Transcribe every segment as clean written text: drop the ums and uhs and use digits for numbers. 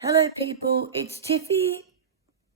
Hello, people, it's Tiffy,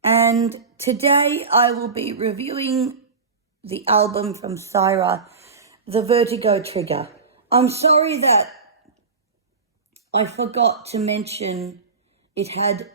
and today I will be reviewing the album from cyhra, the Vertigo Trigger. I'm sorry that I forgot to mention it had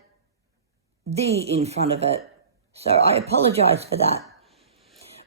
the in front of it, so I apologize for that.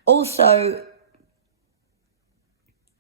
Also,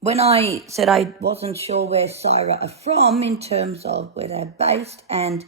when I said I wasn't sure where cyhra are from in terms of where they're based and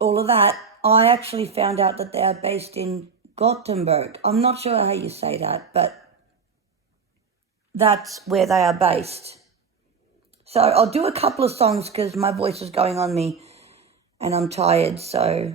all of that, I actually found out that they are based in Gothenburg. I'm not sure how you say that, but that's where they are based. So I'll do a couple of songs because my voice is going on me and I'm tired, so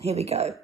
here we go.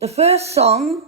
The first song,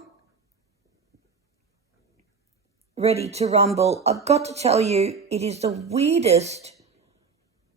Ready to Rumble, I've got to tell you, it is the weirdest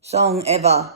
song ever.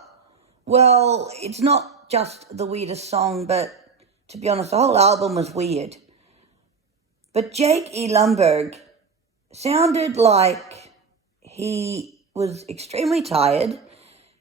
Well, it's not just the weirdest song, but to be honest, the whole album was weird. But Jake E. Lumberg sounded like he was extremely tired,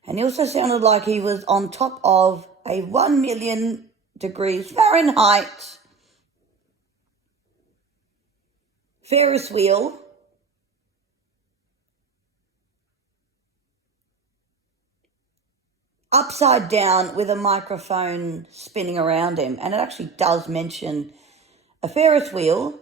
and he also sounded like he was on top of a 1 million degrees Fahrenheit Ferris wheel, upside down with a microphone spinning around him. And it actually does mention a Ferris wheel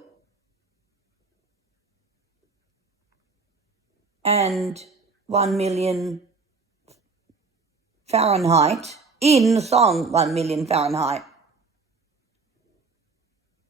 and 1 million Fahrenheit in the song 1 million Fahrenheit.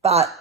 But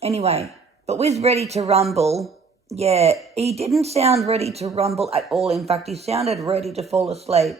anyway, but with Ready to Rumble, yeah, he didn't sound ready to rumble at all. In fact, he sounded ready to fall asleep.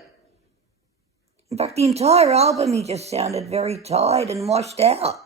In fact, the entire album, he just sounded very tired and washed out.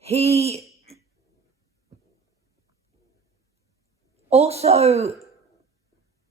He also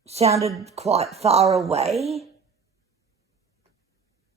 sounded quite far away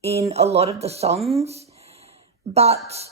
in a lot of the songs, but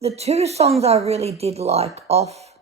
the two songs I really did like off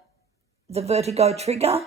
the Vertigo Trigger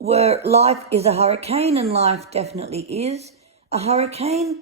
were Life is a Hurricane, and life definitely is a hurricane,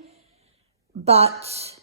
but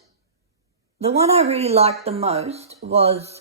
the one I really liked the most was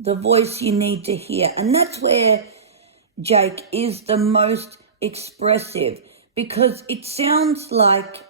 The Voice You Need to Hear, and that's where Jake is the most expressive, because it sounds like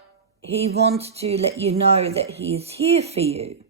he wants to let you know that he is here for you.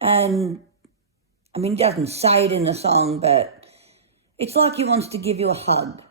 And I mean, he doesn't say it in the song, but it's like he wants to give you a hug.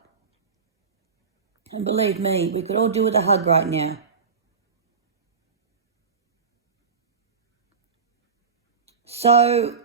And believe me, we could all do with a hug right now. So,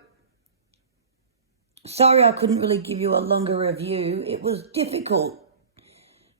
sorry I couldn't really give you a longer review. It was difficult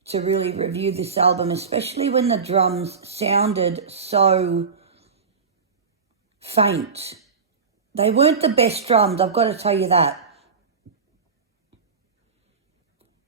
to really review this album, especially when the drums sounded so faint. They weren't the best drums, I've got to tell you that.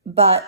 But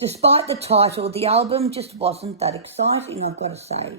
despite the title, the album just wasn't that exciting, I've got to say.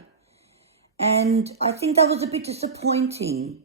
And I think that was a bit disappointing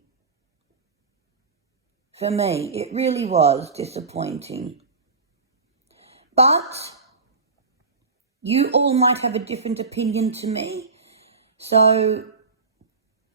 for me. It really was disappointing. But you all might have a different opinion to me. So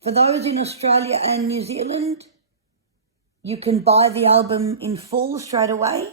for those in Australia and New Zealand, you can buy the album in full straight away.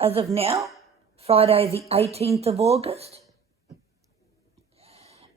As of now, Friday the 18th of August.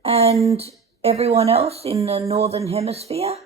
And everyone else in the Northern Hemisphere,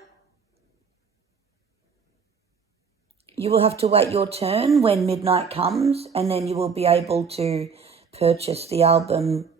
you will have to wait your turn when midnight comes, and then you will be able to purchase the album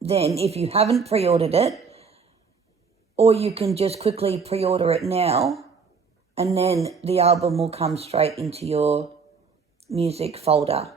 then if you haven't pre-ordered it, or you can just quickly pre-order it now, and then the album will come straight into your music folder.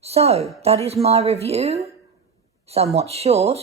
So that is my review, somewhat short,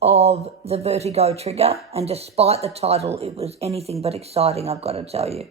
of the Vertigo Trigger, and despite the title, it was anything but exciting, I've got to tell you.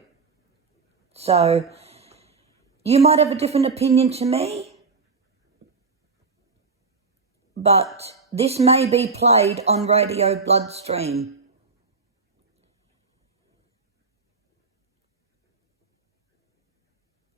So you might have a different opinion to me, but this may be played on Radio Bloodstream.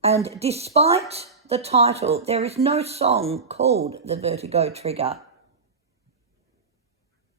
And despite the title, there is no song called The Vertigo Trigger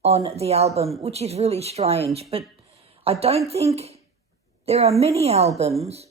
on the album, which is really strange. But I don't think there are many albums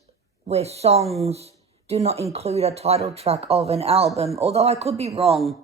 where songs do not include a title track of an album, although I could be wrong.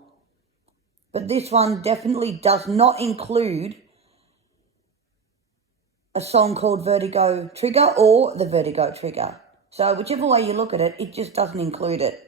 But this one definitely does not include a song called Vertigo Trigger or The Vertigo Trigger. So whichever way you look at it, it just doesn't include it.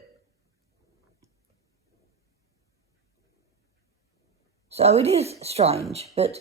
So it is strange, but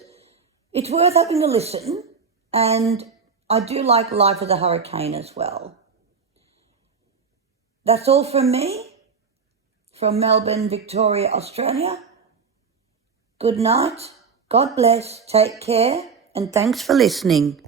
it's worth having a listen. And I do like Life of the Hurricane as well. That's all from me, from Melbourne, Victoria, Australia. Good night, God bless, take care, and thanks for listening.